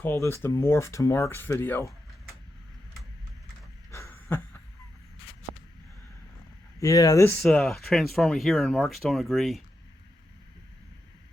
call this the Morph to Marx video. Yeah, this transformer here and Marx don't agree.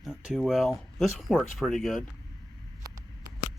Not too well. This one works pretty good.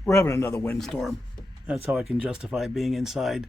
We're having another windstorm. That's how I can justify being inside.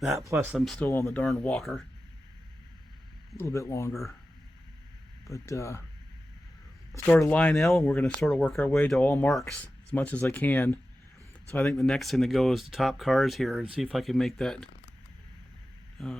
That plus I'm still on the darn walker. A little bit longer. But started Lionel, and we're going to sort of work our way to all Marx as much as I can. So I think the next thing to go is the top cars here and see if I can make that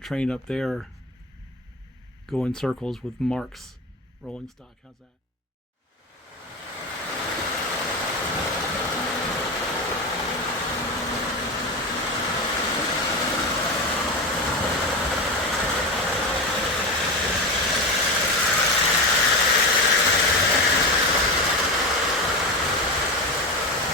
train up there go in circles with Marx rolling stock. How's that?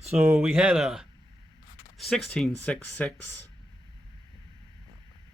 So we had a 1666,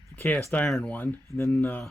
the cast iron one, and then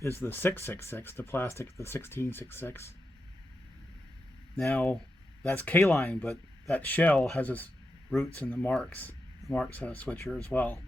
is the 666, the plastic, the 1666. Now that's K-line, but that shell has its roots in the Marx. Marx has a switcher as well,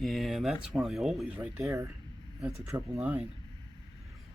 and that's one of the oldies right there. That's a 999.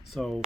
So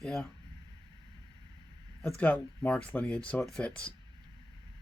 yeah. That's got Marx lineage, so it fits.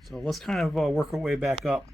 So let's kind of work our way back up,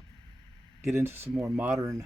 get into some more modern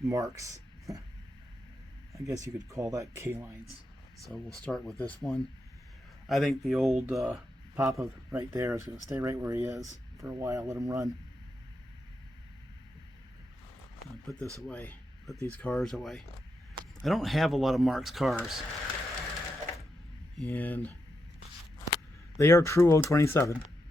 Marx. I guess you could call that K-lines. So we'll start with this one. I think the old Papa right there is going to stay right where he is for a while. Let him run. I'll put this away. Put these cars away. I don't have a lot of Marx cars. And they are true 027.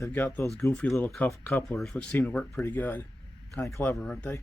They've got those goofy little couplers, which seem to work pretty good. Kind of clever, aren't they?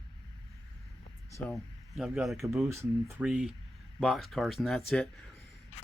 So I've got a caboose and 3 box cars, and that's it.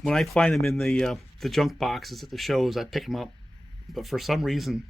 When I find them in the junk boxes at the shows, I pick them up, But for some reason,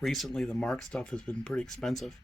recently the Marx stuff has been pretty expensive.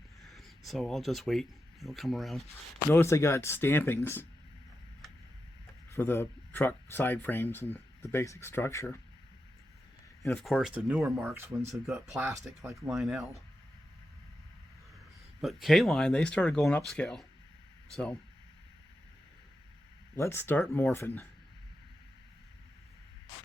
So I'll just wait. It'll come around. Notice they got stampings for the truck side frames and the basic structure. And of course the newer Marx ones have got plastic like line L. But K-line, they started going upscale. So let's start morphing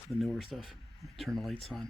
to the newer stuff. Let me turn the lights on.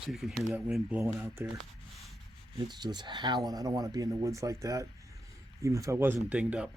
See if you can hear that wind blowing out there. It's just howling. I don't want to be in the woods like that, even if I wasn't dinged up.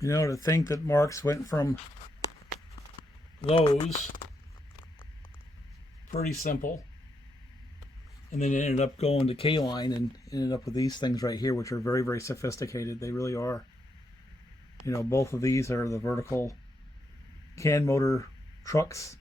You know, to think that Marx went from those, pretty simple, and then ended up going to K-line and ended up with these things right here, which are very, very sophisticated. They really are. You know, both of these are the vertical can motor trucks,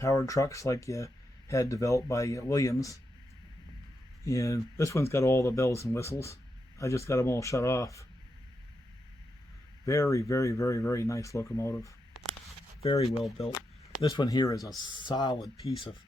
powered trucks like you had developed by Williams. And this one's got all the bells and whistles. I just got them all shut off. Very, very, very, very nice locomotive. Very well built. This one here is a solid piece of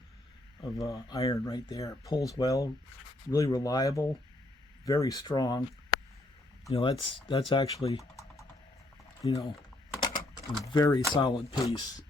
iron right there. It pulls well, really reliable, very strong. You know, that's actually, you know, a very solid piece.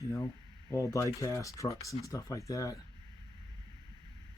You know, all die-cast trucks and stuff like that.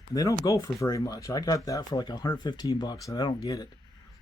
And they don't go for very much. I got that for like 115 bucks, and I don't get it.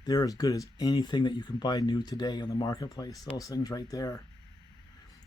They're as good as anything that you can buy new today on the marketplace. Those things right there.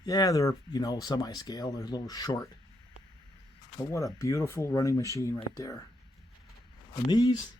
Yeah, they're, you know, semi-scale. They're a little short. But what a beautiful running machine right there. And these,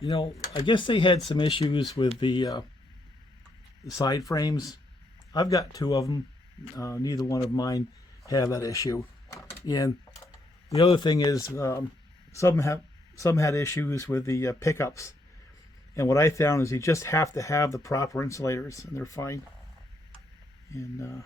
you know, I guess they had some issues with the side frames. I've got two of them. Neither one of mine have that issue. And the other thing is, some had issues with the pickups. And what I found is you just have to have the proper insulators, and they're fine. And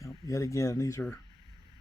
you know, yet again, these are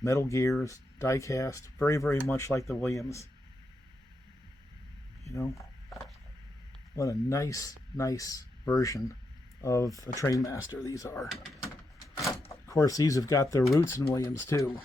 metal gears, die cast, very, very much like the Williams. You know, what a nice, nice version of a Trainmaster these are. Of course, these have got their roots in Williams too.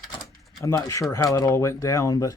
I'm not sure how that all went down, but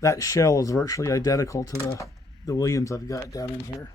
that shell is virtually identical to the Williams I've got down in here.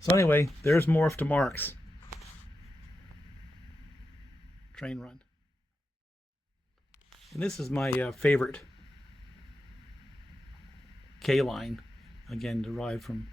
So anyway, there's Morph to Marx. Train run. And this is my favorite K-line, again derived from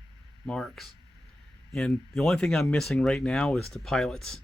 Marx. And the only thing I'm missing right now is the pilots.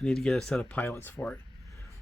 I need to get a set of pilots for it.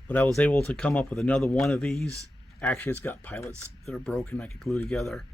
But I was able to come up with another one of these. Actually, it's got pilots that are broken I could glue together.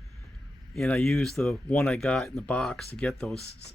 And I used the one I got in the box to get those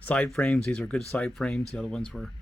side frames. These are good side frames. The other ones were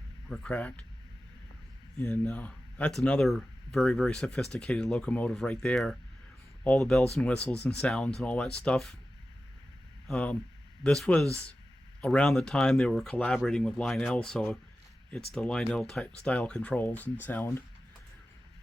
cracked. And that's another very, very sophisticated locomotive right there. All the bells and whistles and sounds and all that stuff. This was around the time they were collaborating with Lionel, so it's the Lionel type style controls and sound.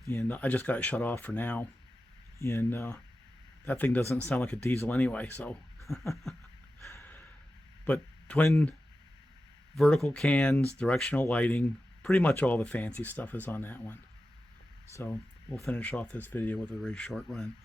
And I just got it shut off for now. And that thing doesn't sound like a diesel anyway, so. But twin vertical cans, directional lighting, pretty much all the fancy stuff is on that one. So we'll finish off this video with a very short run.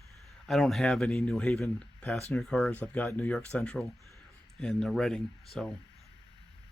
I don't have any New Haven passenger cars. I've got New York Central and Reading, so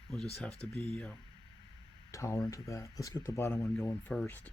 we'll just have to be tolerant of that. Let's get the bottom one going first.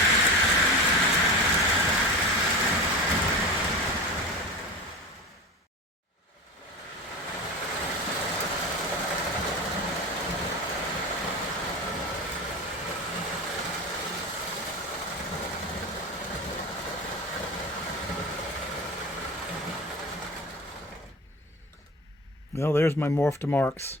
Well, there's my morph to Marx.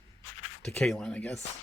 To K-line, I guess.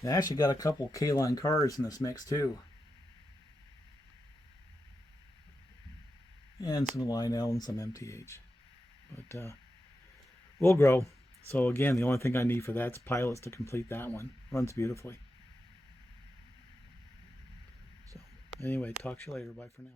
And I actually got a couple K-line cars in this mix, too. And some Lionel and some MTH. But we'll grow. So again, the only thing I need for that's pilots to complete that one. Runs beautifully. So anyway, talk to you later. Bye for now.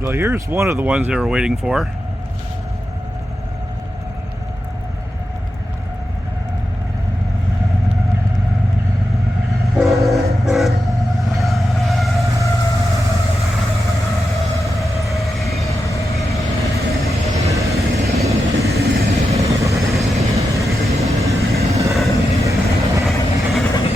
Well, here's one of the ones they were waiting for.